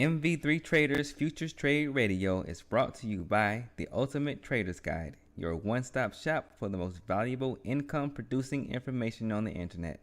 MV3 Traders Futures Trade Radio is brought to you by the Ultimate Trader's Guide, your one-stop shop for the most valuable income-producing information on the internet.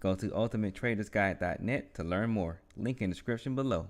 Go to ultimatetradersguide.net to learn more. Link in the description below.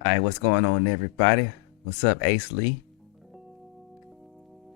Alright, what's going on, everybody? What's up, Ace Lee?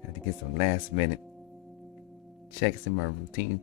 Had to get some last minute checks in my routine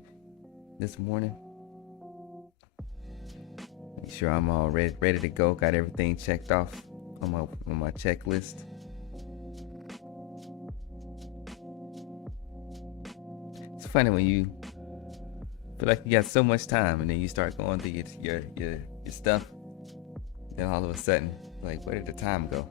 this morning. Make sure I'm all ready to go. Got everything checked off on my checklist. It's funny when you feel like you got so much time and then you start going through your stuff. Then all of a sudden, like, where did the time go?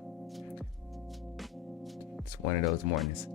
It's one of those mornings.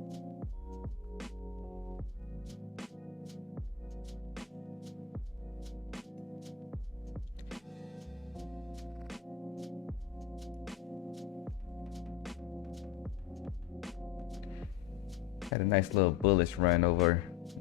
Had a nice little bullish run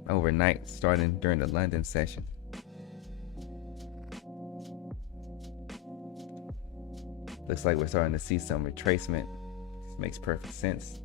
overnight, starting during the London session. Looks like we're starting to see some retracement. This makes perfect sense.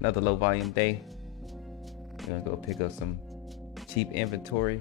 Another low volume day. We're gonna go pick up some cheap inventory.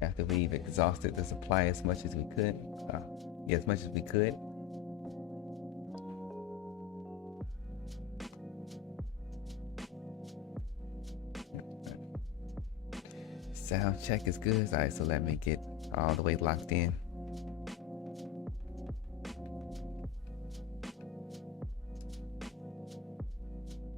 After we've exhausted the supply as much as we could. As much as we could. Sound check is good. All right, so let me get all the way locked in.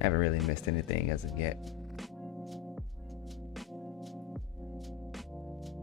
Haven't really missed anything as of yet.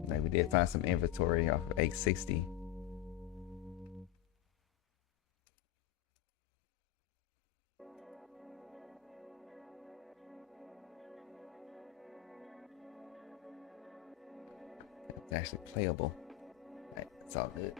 Like, we did find some inventory off of 860. It's actually playable. Right, it's all good.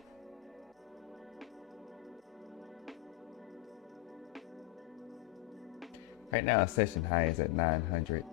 Right now, our session high is at 900.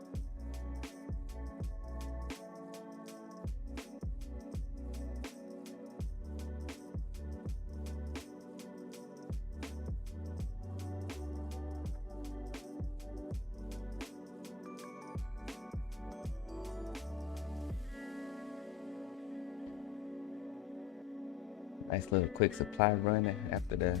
Nice little quick supply run after the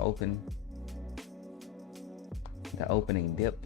opening dip.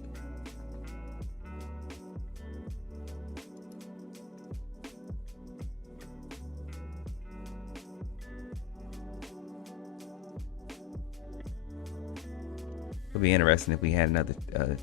It'll be interesting if we had another if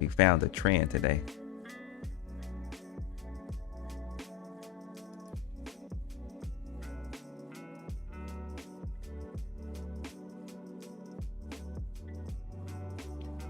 we found a trend today.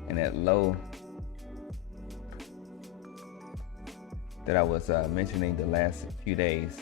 And that low that I was mentioning the last few days,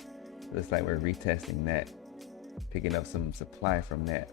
looks like we're retesting that, picking up some supply from that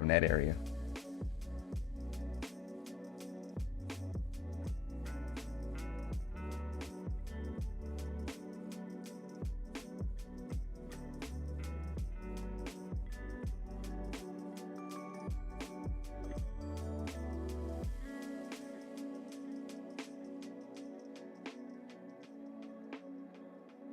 area.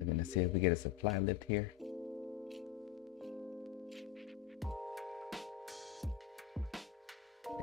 Looking to see if we get a supply lift here.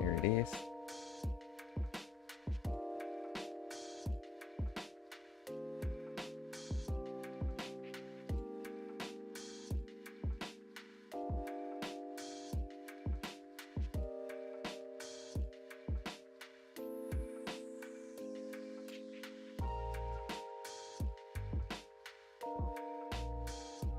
There it is.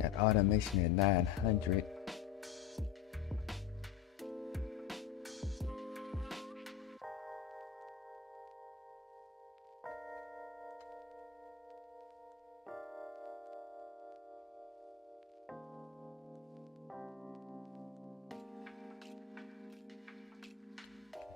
Got automation at 900.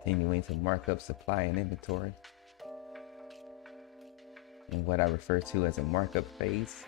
Continuing to mark up supply and inventory in what I refer to as a markup phase.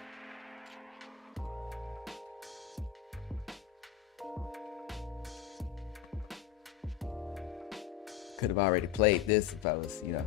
Could have already played this if I was, didn't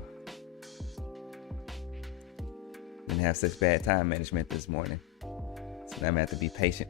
have such bad time management this morning. So now I'm gonna have to be patient.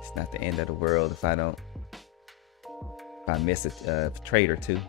It's not the end of the world if I miss a trade or two.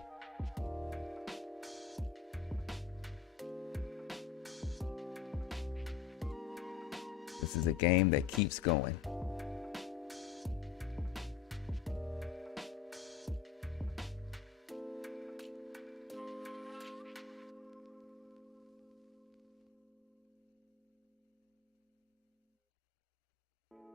This is a game that keeps going.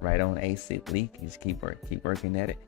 Right on ASIC leak. You just keep working at it.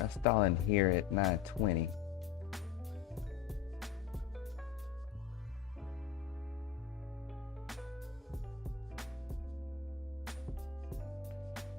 I'm stalling here at 920.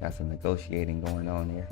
Got some negotiating going on here.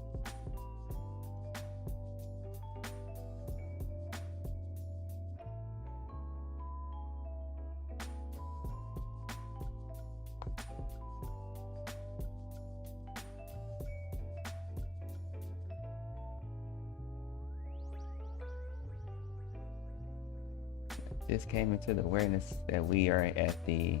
This came into the awareness that we are at the,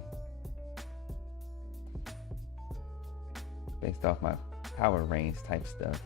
based off my power range type stuff,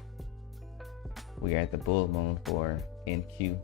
we are at the bull moon for NQ.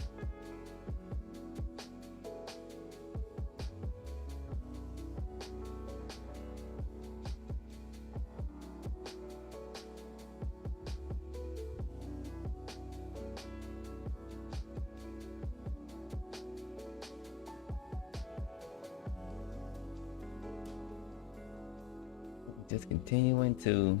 just continuing to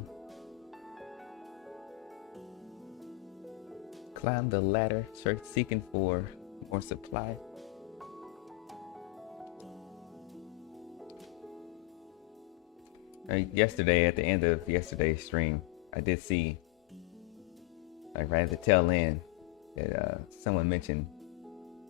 climb the ladder, seeking for more supply. Yesterday, at the end of yesterday's stream, I did see, like right at the tail end, that someone mentioned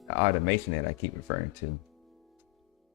the automation that I keep referring to.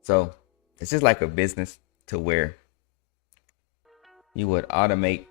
So it's just like a business to where you would automate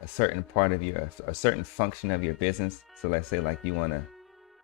a certain part of a certain function of your business. So let's say like you want to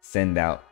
send out,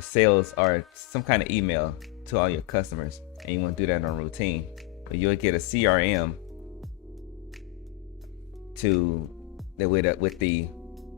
sales or some kind of email to all your customers, and you want to do that on routine, but you'll get a CRM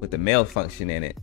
with the mail function in it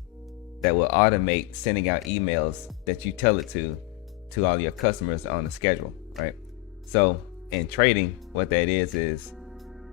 that will automate sending out emails that you tell it to all your customers on a schedule, right? So in trading, what that is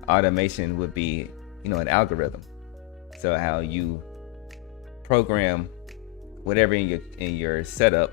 automation would be, an algorithm. So how you program whatever in your setup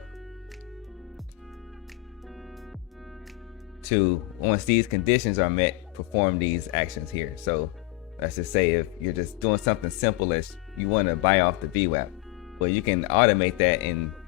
to, once these conditions are met, perform these actions here. So let's just say if you're just doing something simple as you want to buy off the VWAP, well, you can automate that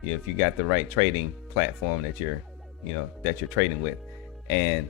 if you got the right trading platform that you're trading with, and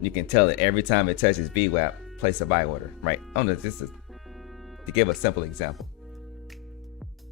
you can tell it every time it touches VWAP, place a buy order, right? This is to give a simple example.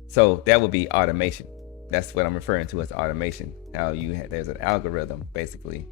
So that would be automation. That's what I'm referring to as automation. How there's an algorithm basically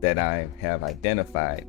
that I have identified,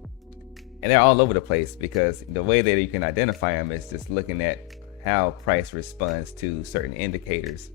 and they're all over the place, because the way that you can identify them is just looking at how price responds to certain indicators,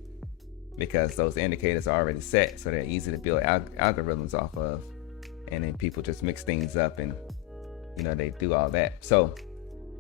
because those indicators are already set, so they're easy to build algorithms off of, and then people just mix things up and they do all that. So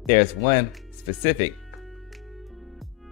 there's one specific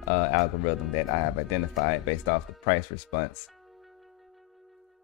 algorithm that I have identified based off the price response.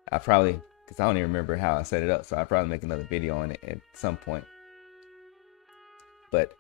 Because I don't even remember how I set it up, so I'll probably make another video on it at some point. But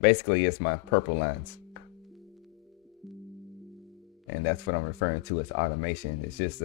basically it's my purple lines, and that's what I'm referring to as automation. It's just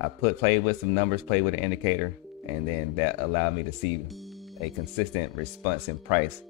I played with some numbers, played with an indicator, and then that allowed me to see a consistent response in price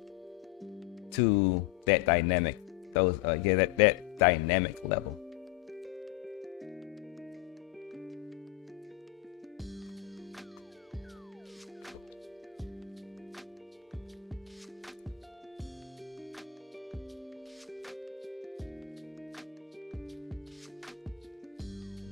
to that dynamic, that dynamic level.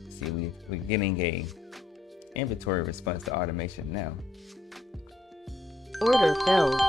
See, we're getting a inventory response to automation now. Order filled.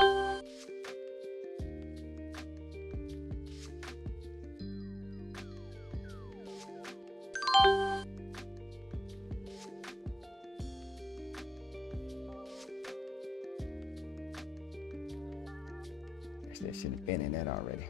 That should have been in that already.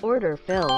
Order filled.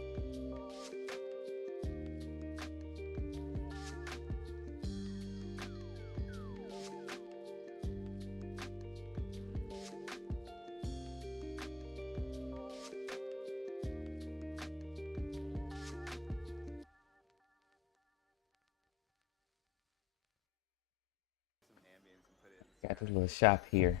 Got this little shop here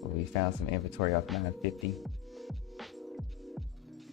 where we found some inventory off 950.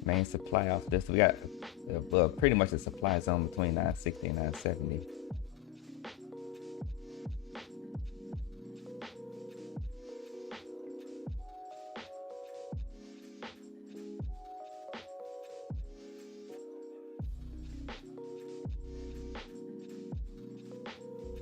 Main supply off this. We got pretty much the supply zone between 960 and 970.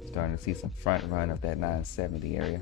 Starting to see some front run of that 970 area.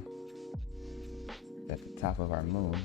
at the top of our moon.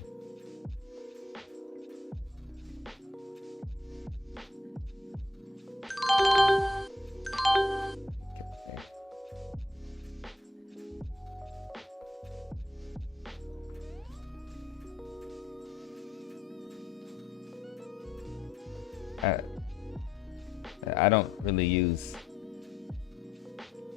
I don't really use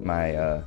my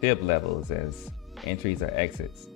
fib levels as entries or exits.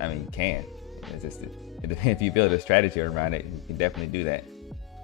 I mean, you can. It's just if you build a strategy around it, you can definitely do that.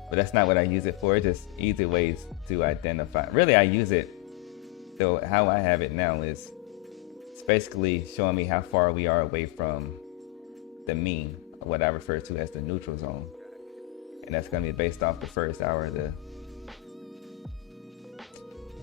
But that's not what I use it for. It's just easy ways to identify. Really, I use it. So how I have it now is it's basically showing me how far we are away from the mean, what I refer to as the neutral zone. And that's going to be based off the first hour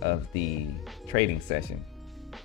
of the trading session.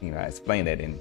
You know, I explained that in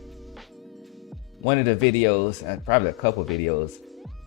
one of the videos, probably a couple videos.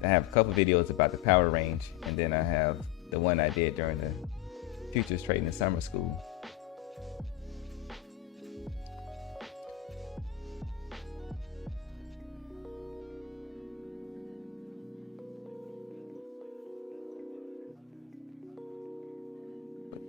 I have a couple videos about the power range, and then I have the one I did during the futures trading in summer school.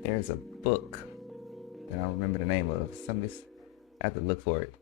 There's a book that I don't remember the name of. I have to look for it.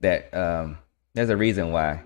That there's a reason why.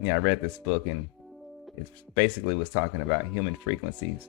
Yeah, I read this book and it basically was talking about human frequencies.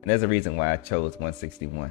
And there's a reason why I chose 161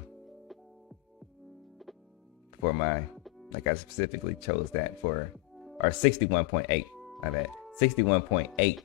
for my, like I specifically chose that for, or 61.8. My bad. 61.8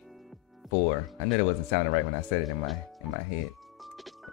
for. I knew that wasn't sounding right when I said it in my head.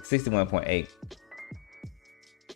61.8.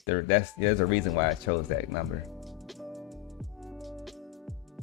There's a reason why I chose that number.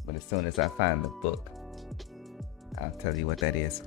But as soon as I find the book, I'll tell you what that is.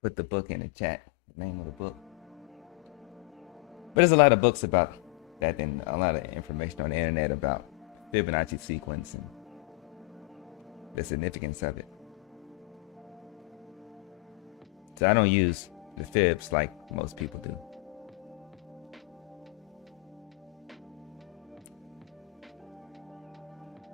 Put the book in the chat, the name of the book. But there's a lot of books about that and a lot of information on the internet about Fibonacci sequence and the significance of it. So I don't use the fibs like most people do.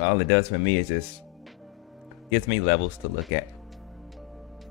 All it does for me is just gives me levels to look at.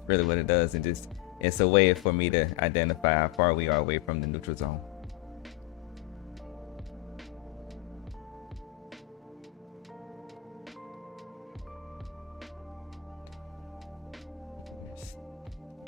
Really what it does, and just it's a way for me to identify how far we are away from the neutral zone.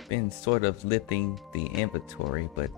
Been sort of lifting the inventory, but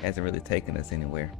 hasn't really taken us anywhere.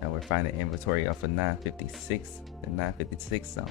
Now we're finding inventory off of 956, the 956 zone.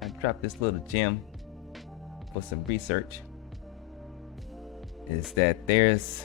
I dropped this little gem for some research, is that there's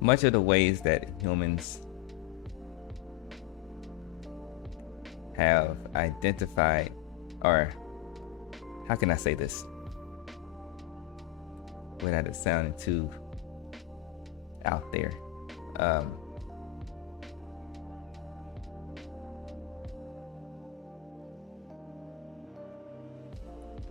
much of the ways that humans have identified, or how can I say this without it sounding too out there?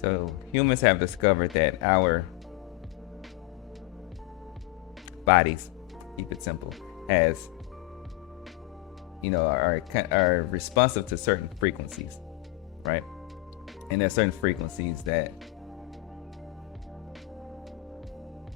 So humans have discovered that our bodies, keep it simple, as are responsive to certain frequencies, right? And there are certain frequencies that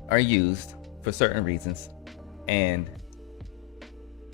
are used for certain reasons. And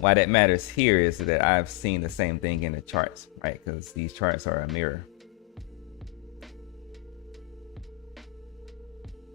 why that matters here is that I've seen the same thing in the charts, right? Because these charts are a mirror.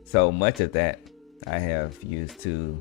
So much of that I have used to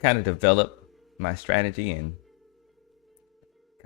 kind of develop my strategy and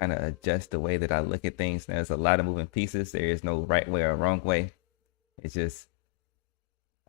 kind of adjust the way that I look at things. There's a lot of moving pieces. There is no right way or wrong way. It's just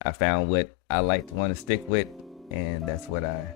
I found what I like to want to stick with, and that's what I've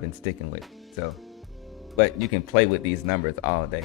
been sticking with. So, but you can play with these numbers all day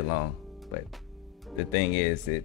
long. But the thing is, the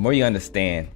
more you understand,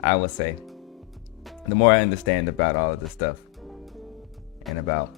I would say, the more I understand about all of this stuff and about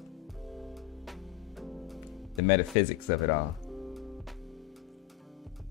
the metaphysics of it all,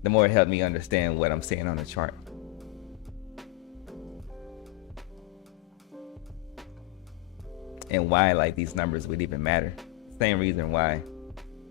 the more it helped me understand what I'm seeing on the chart. And why these numbers would even matter. Same reason why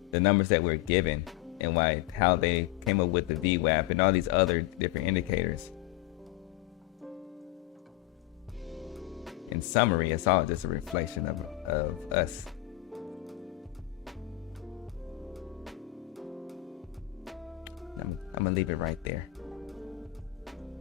the numbers that we're given and how they came up with the VWAP and all these other different indicators. In summary, it's all just a reflection of us. I'm gonna leave it right there.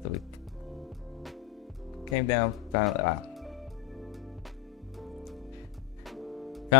So we came down, found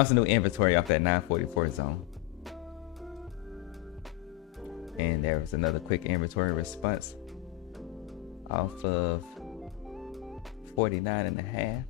some new inventory off that 944 zone. And there was another quick inventory response off of 49.5.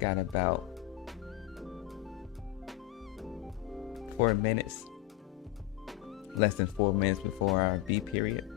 Got about 4 minutes, less than 4 minutes before our B period.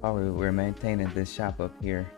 While we're maintaining this shop up here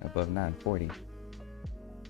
above 940,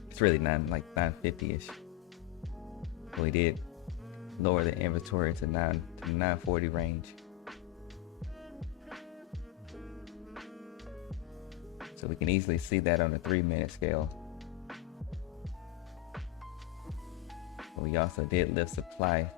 it's really 950-ish. We did lower the inventory to 940 range. So we can easily see that on a 3-minute scale. We also did lift supply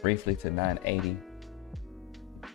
briefly to 980.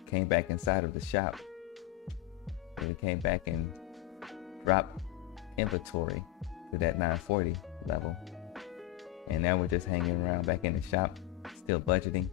Came back inside of the shop. And we came back and dropped inventory to that 940 level. And now we're just hanging around back in the shop, still budgeting.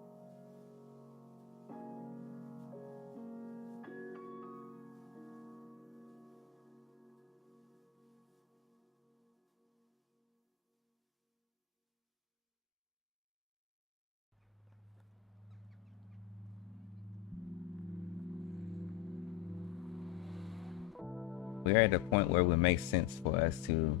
we're at a point where it would make sense for us to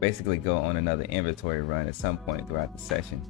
basically go on another inventory run at some point throughout the session.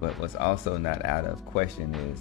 But what's also not out of question is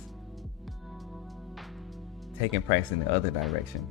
taking price in the other direction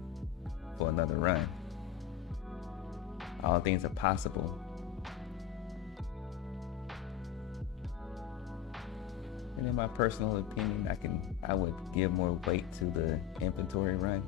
for another run. All things are possible. And in my personal opinion, I would give more weight to the inventory run.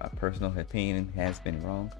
My personal opinion has been wrong.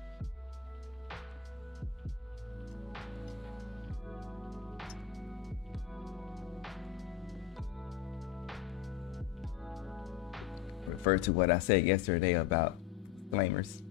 Refer to what I said yesterday about disclaimers.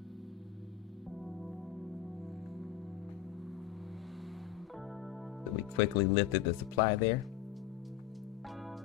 So we quickly lifted the supply there.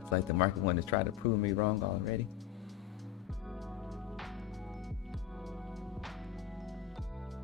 It's like the market wanted to try to prove me wrong already.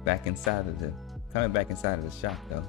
Coming back inside of the shop though.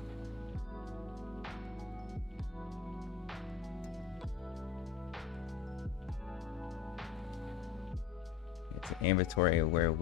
It's an inventory where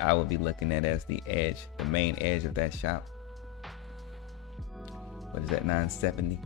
I will be looking at as the edge, the main edge of that shop. What is that, 970?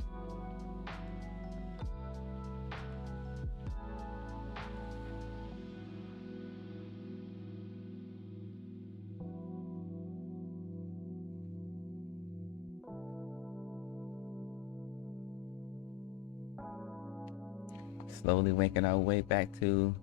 Slowly making our way back to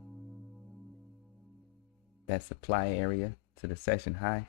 that supply area, to the session high.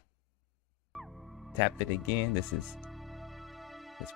Tapped it again. This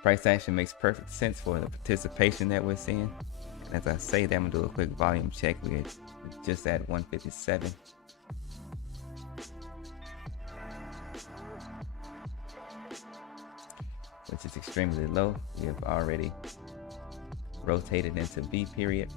price action makes perfect sense for the participation that we're seeing. As I say that, I'm gonna do a quick volume check. We're just at 157. Which is extremely low. We have already rotated into B period.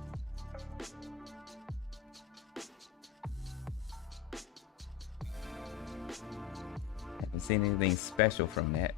Haven't seen anything special from that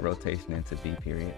rotation into B period.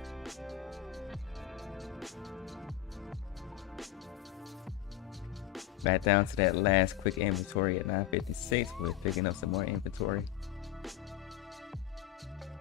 Back down to that last quick inventory at 956. We're picking up some more inventory.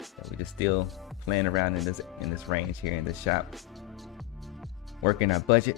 So we're just still playing around in this range here in the shop, working our budget.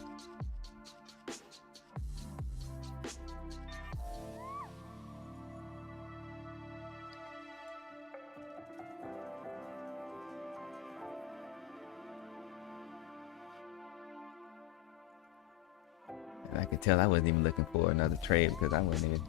And I could tell I wasn't even looking for another trade because I wasn't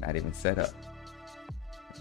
not even set up.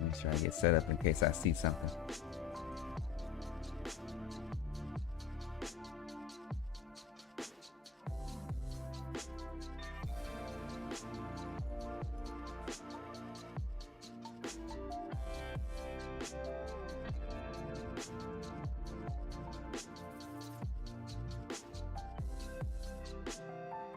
Make sure I get set up in case I see something.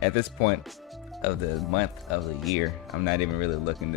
At this point of the month of the year, I'm not even really looking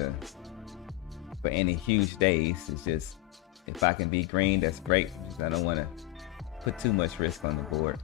for any huge days. It's just, if I can be green, that's great. I don't want to put too much risk on the board.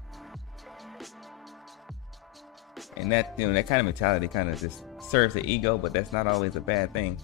And that, that kind of mentality kind of just serves the ego, but that's not always a bad thing.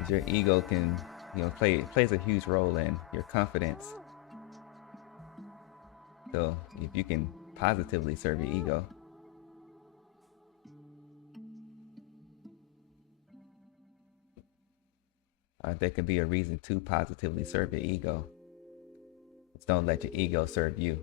As your ego can, plays a huge role in your confidence. So if you can positively serve your ego, there can be a reason to positively serve your ego. Just don't let your ego serve you,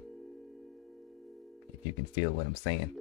if you can feel what I'm saying.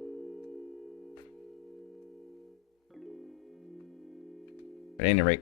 But at any rate,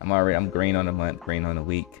I'm green on the month, green on the week.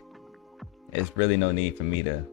There's really no need for me to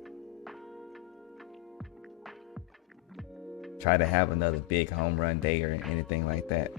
try to have another big home run day or anything like that.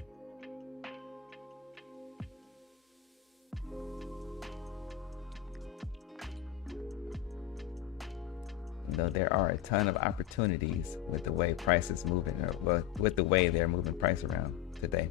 Though there are a ton of opportunities with the way price is moving, or with the way they're moving price around today.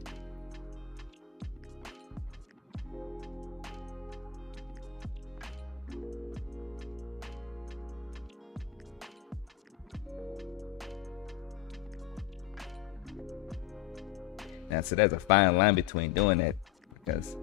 Now, so there's a fine line between doing that, because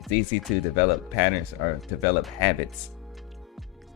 it's easy to develop patterns or develop habits,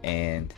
and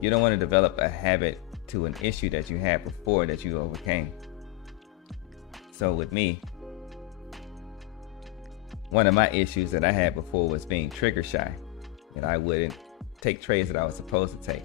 you don't want to develop a habit to an issue that you had before that you overcame. So with me, one of my issues that I had before was being trigger shy, and I wouldn't take trades that I was supposed to take.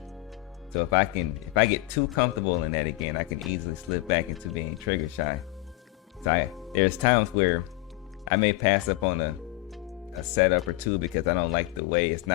So if I get too comfortable in that again, I can easily slip back into being trigger shy. So there's times where I may pass up on a setup or two because I don't like the way it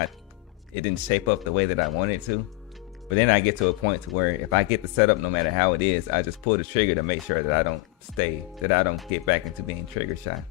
didn't shape up the way that I wanted to. But then I get to a point to where if I get the setup, no matter how it is, I just pull the trigger to make sure that I don't get back into being trigger shy.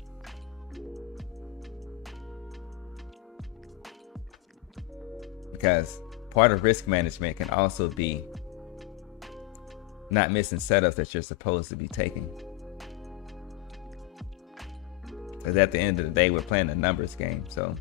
Because part of risk management can also be not missing setups that you're supposed to be taking. Because at the end of the day, we're playing a numbers game. So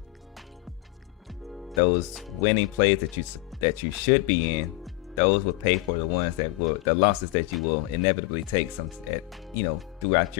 those winning plays that you should be in, those will pay for the losses that you will inevitably take throughout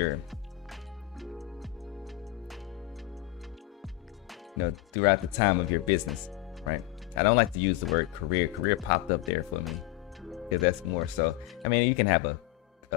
throughout the time of your business, right? I don't like to use the word career. Career popped up there for me because that's more so. I mean, you can have a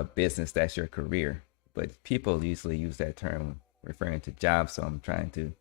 business that's your career, but people usually use that term referring to jobs. So I'm trying to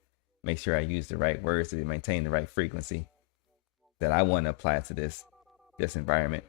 make sure I use the right words to maintain the right frequency that I want to apply to this environment.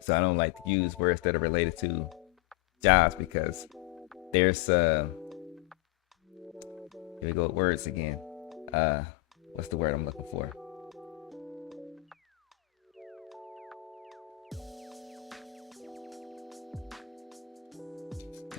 So I don't like to use words that are related to jobs, because there's here we go with words again. What's the word I'm looking for?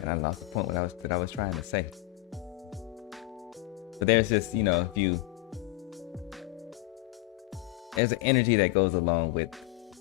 And I lost the point that I was trying to say. But there's just, there's an energy that goes along with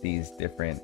these different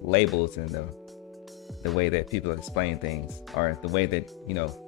labels and the way that people explain things, or the way that,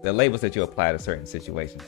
the labels that you apply to certain situations,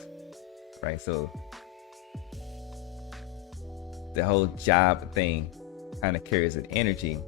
right? So the whole job thing kind of carries an energy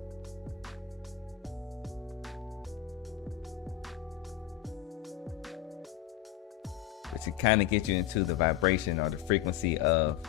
to kind of get you into the vibration or the frequency of,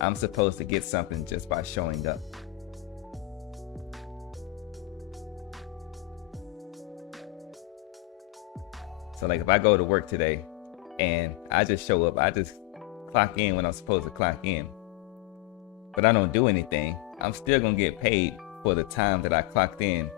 I'm supposed to get something just by showing up. So like if I go to work today and I just show up, I just clock in when I'm supposed to clock in, but I don't do anything, I'm still gonna get paid for the time that I clocked in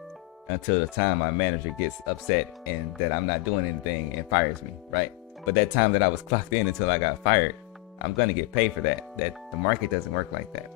until the time my manager gets upset and that I'm not doing anything and fires me, right? But that time that I was clocked in until I got fired, I'm gonna get paid for that. That the market doesn't work like that,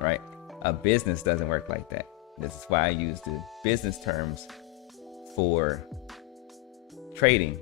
right? A business doesn't work like that. This is why I use the business terms for trading,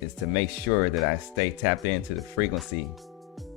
is to make sure that I stay tapped into the frequency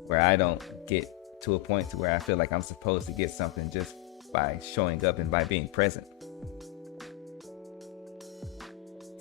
where I don't get to a point to where I feel like I'm supposed to get something just by showing up and by being present.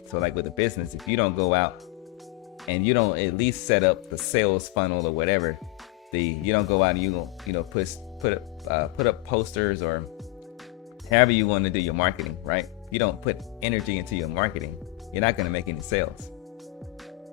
So like with a business, if you don't go out and you don't at least set up the sales funnel or whatever, you don't go out and put up posters or however you want to do your marketing, right? You don't put energy into your marketing, you're not going to make any sales.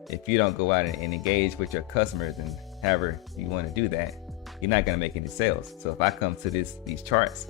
If you don't go out and engage with your customers and however you want to do that, you're not going to make any sales. So if I come to these charts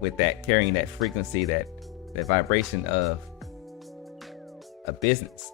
with that, carrying that frequency, that vibration of a business,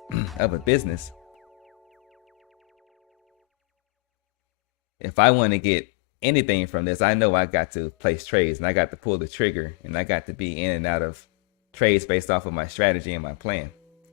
if I want to get anything from this, I know I got to place trades and I got to pull the trigger and I got to be in and out of trades based off of my strategy and my plan.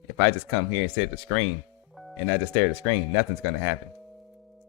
If I just come here and sit at the screen and I just stare at the screen, nothing's going to happen,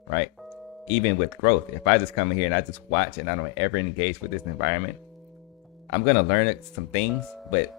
right? Even with growth, if I just come in here and I just watch and I don't ever engage with this environment, I'm going to learn some things. But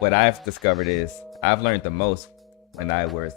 what I've discovered is I've learned the most when I was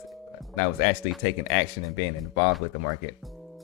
actually taking action and being involved with the market,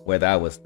whether I was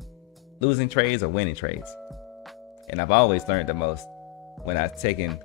losing trades or winning trades. And I've always learned the most when I've taken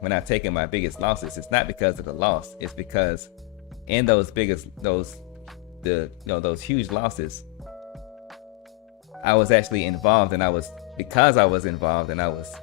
my biggest losses. It's not because of the loss, it's because in those huge losses, I was actually involved, and because I was involved and I was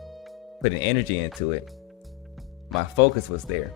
putting energy into it, my focus was there.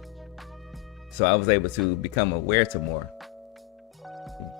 So I was able to become aware to more.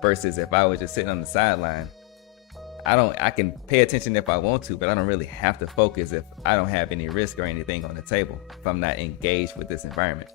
Versus if I was just sitting on the sideline, I can pay attention if I want to, but I don't really have to focus if I don't have any risk or anything on the table, if I'm not engaged with this environment.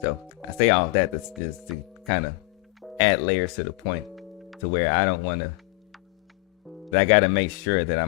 So I say all of that just to kind of add layers to the point, to where I don't want to, that I got to make sure that I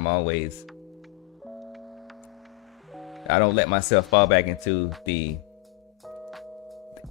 don't let myself fall back into the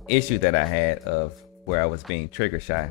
issue that I had of where I was being trigger shy.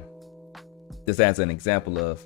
Just as an example of,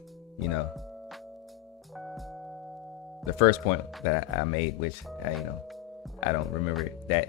the first point that I made, which I don't remember that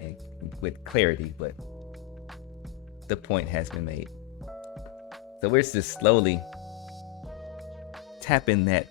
with clarity, but the point has been made. So we're just slowly tapping that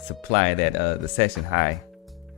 supply, that the session high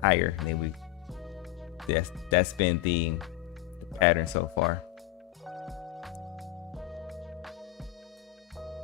higher, and then that's been the pattern so far.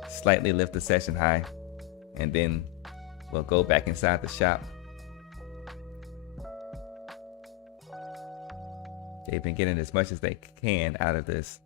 Slightly lift the session high, and then we'll go back inside the shop. They've been getting as much as they can out of this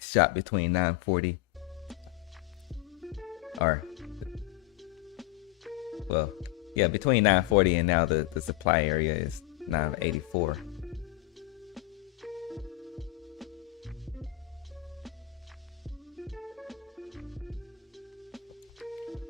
shop between 940 between 940 and now the supply area is 984.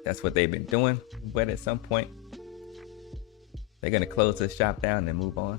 That's what they've been doing, but at some point they're going to close the shop down and move on.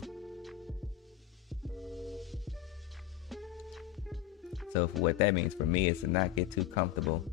So what that means for me is to not get too comfortable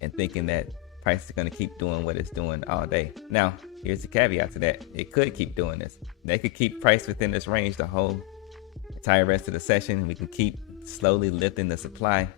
and thinking that price is going to keep doing what it's doing all day. Now, here's the caveat to that. It could keep doing this. They could keep price within this range the whole entire rest of the session, and we can keep slowly lifting the supply.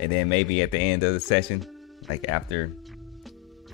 And then maybe at the end of the session, like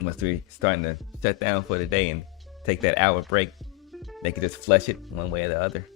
once we're starting to shut down for the day and take that hour break, they could just flush it one way or the other.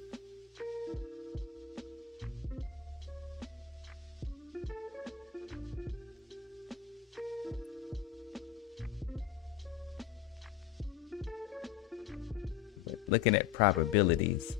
Looking at probabilities,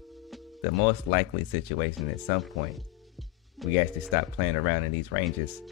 the most likely situation at some point, we actually stop playing around in these ranges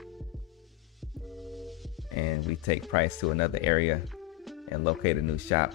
and we take price to another area and locate a new shop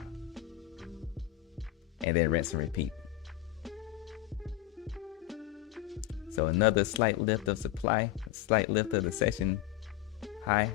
and then rinse and repeat. So another slight lift of supply, a slight lift of the session high.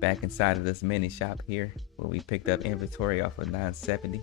Back inside of this mini shop here where we picked up inventory off of 970.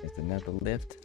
There's another lift.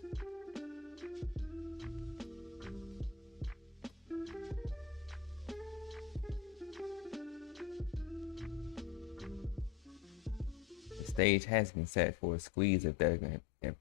stage has been set for a squeeze if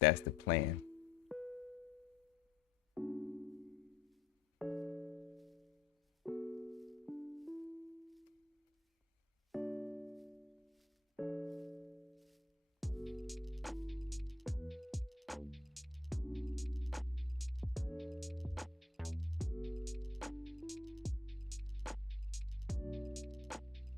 that's the plan.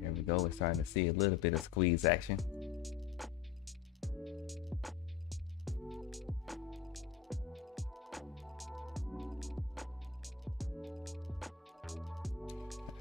There we go. We're starting to see a little bit of squeeze action.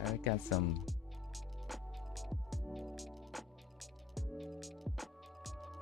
I got some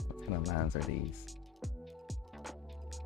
what kind of lines are these?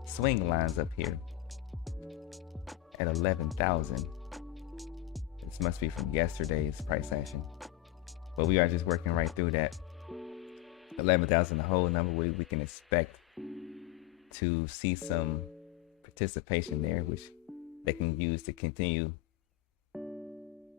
Swing lines up here at 11,000. This must be from yesterday's price action. But we are just working right through that. 11,000, the whole number. We can expect to see some participation there, which they can use to continue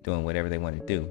doing whatever they want to do.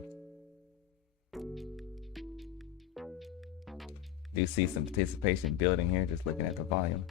Do see some participation building here, just looking at the volume.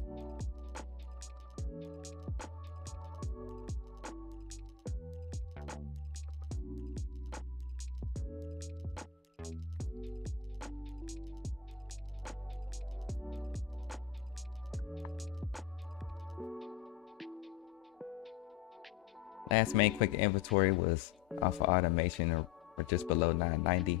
Last main quick inventory was off of automation or just below 990.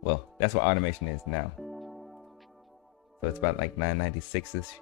Well, that's what automation is now. So it's about like 996-ish.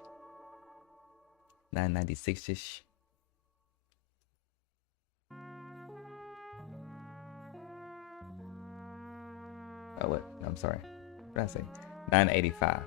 996-ish. Oh, what? I'm sorry. What did I say? 985.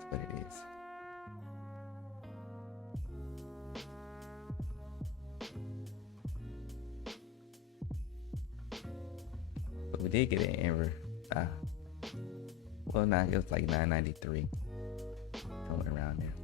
That's what it is. But we did get an error. Well, it was like 993. Somewhere around there.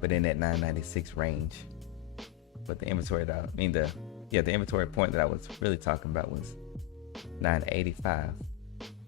But in that 996 range. But the inventory the inventory point that I was really talking about was 985.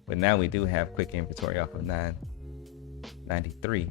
But now we do have quick inventory off of 993.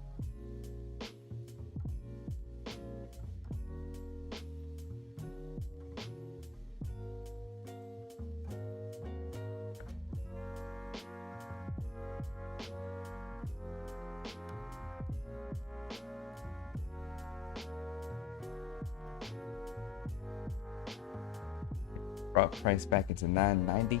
Brought price back into 990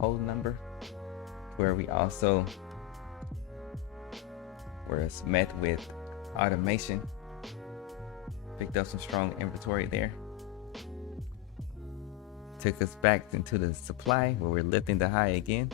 whole number, where we also was met with automation, picked up some strong inventory there, took us back into the supply where we're lifting the high again.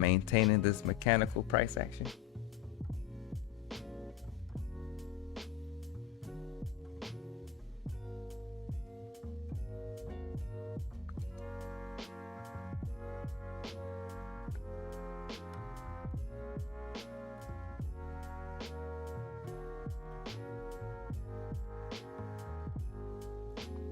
Maintaining this mechanical price action.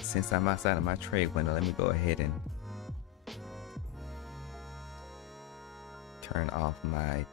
Since I'm outside of my trade window, let me go ahead and turn off my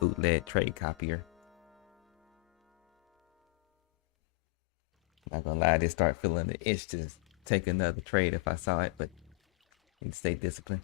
bootleg trade copier. Not gonna lie, I did start feeling the itch to take another trade if I saw it, but need to stay disciplined.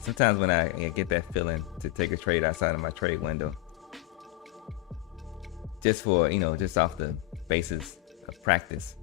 Sometimes when I get that feeling to take a trade outside of my trade window, just for, just off the basis of practice,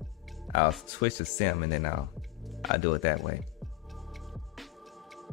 I'll switch to sim and then I'll do it that way.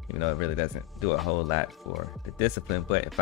Even though it really doesn't do a whole lot for the discipline, but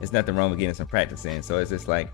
there's nothing wrong with getting some practice in. So it's just like,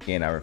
again, I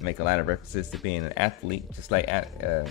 make a lot of references to being an athlete, just like a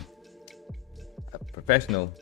professional,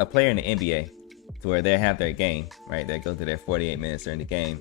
a player in the NBA, to where they have their game, right? They go through their 48 minutes during the game.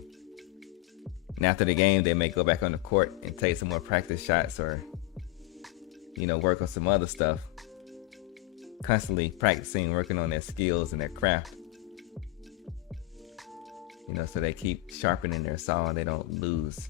And after the game, they may go back on the court and take some more practice shots or, work on some other stuff. Constantly practicing, working on their skills and their craft. So they keep sharpening their saw and they don't lose,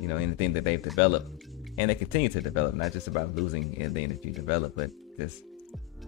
anything that they've developed. And they continue to develop, not just about losing anything that you develop, but just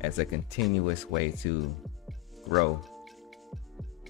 as a continuous way to grow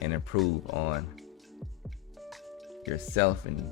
and improve on yourself and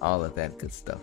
all of that good stuff.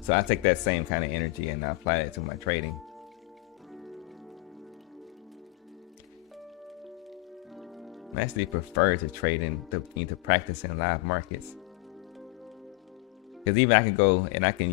So I take that same kind of energy and I apply it to my trading. I actually prefer to trade into practice in live markets. Because even I can go and I can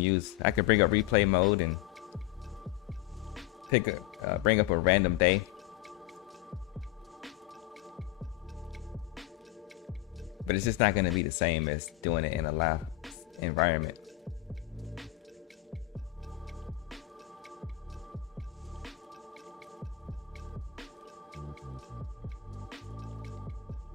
bring up replay mode and bring up a random day. But it's just not going to be the same as doing it in a live environment.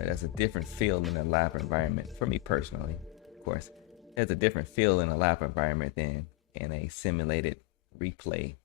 There's a different feel in a live environment for me personally. Of course, there's a different feel in a live environment than in a simulated replay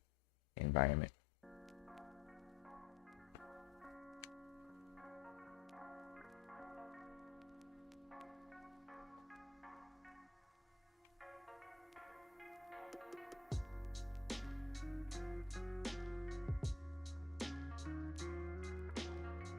environment.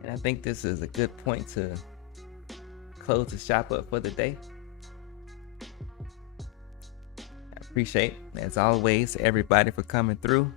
And I think this is a good point to close the shop up for the day. I appreciate, as always, everybody for coming through.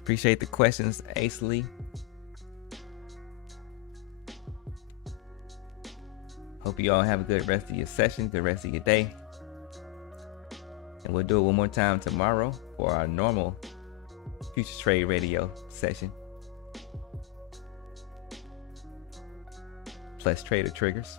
Appreciate the questions, Ace Lee. Hope you all have a good rest of your session, good rest of your day. And we'll do it one more time tomorrow for our normal Futures Trade Radio session. Plus trader triggers.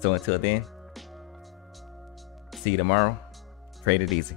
So until then, see you tomorrow. Trade it easy.